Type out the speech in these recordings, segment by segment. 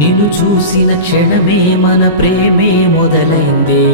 నిన్ను చూసిన క్షణమే మన ప్రేమే మొదలైందే,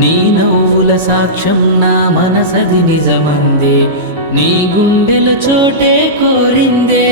నీ నవ్వుల సాక్ష్యం నా మనసది నిజమందే, నీ గుండెల చోటే కోరిందే.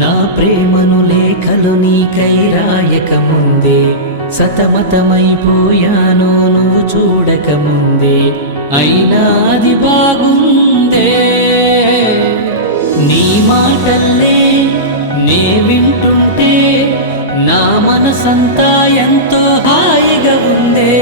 నా ప్రేమను లేఖలు నీకై రాయక ముందే, సతమతమైపోయాను నువ్వు చూడక ముందే, అయినా అది బాగుందే. నీ మాటల్లే నే వింటుంటే నా మనసంతా ఎంతో హాయిగా ఉందే,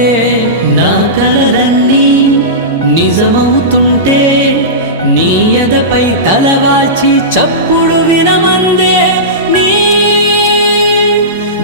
నా కలలన్నీ నిజమవుతుంటే నీ ఎదపై తలవాల్చి చప్పుడు వినమందే, నీ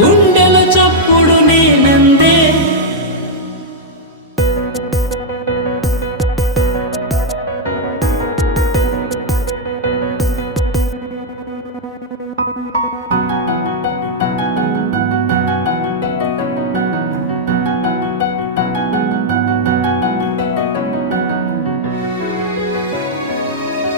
గుండెల చప్పుడు నేనందే.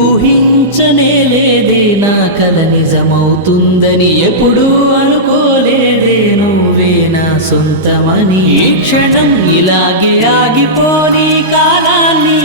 ఊహించనే లేదే నా కల నిజమవుతుందని, ఎప్పుడూ అనుకోలేదే నువ్వే నా సొంతమని. ఈ క్షణం ఇలాగే ఆగిపోని కాలాన్ని,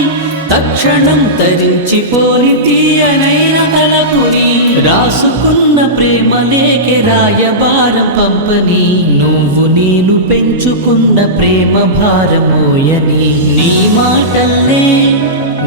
తక్షణం తరించిపోని తీయనైన తలపుని, రాసుకున్న ప్రేమ లేఖే రాయబారం పంపని, నువ్వు నేను పెంచుకున్న ప్రేమ భారమోయని. నీ మాటల్లే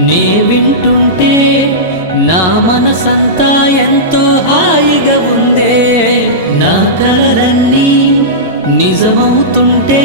నే వింటుంటే నా మనసంతా ఎంతో హాయిగా ఉందే, నా కలలన్నీ నిజమవుతుంటే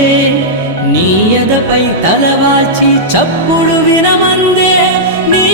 నీ ఎదపై తలవాల్చి చప్పుడు వినమందే, నీ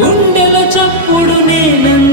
గుండెల చప్పుడు నేనందే.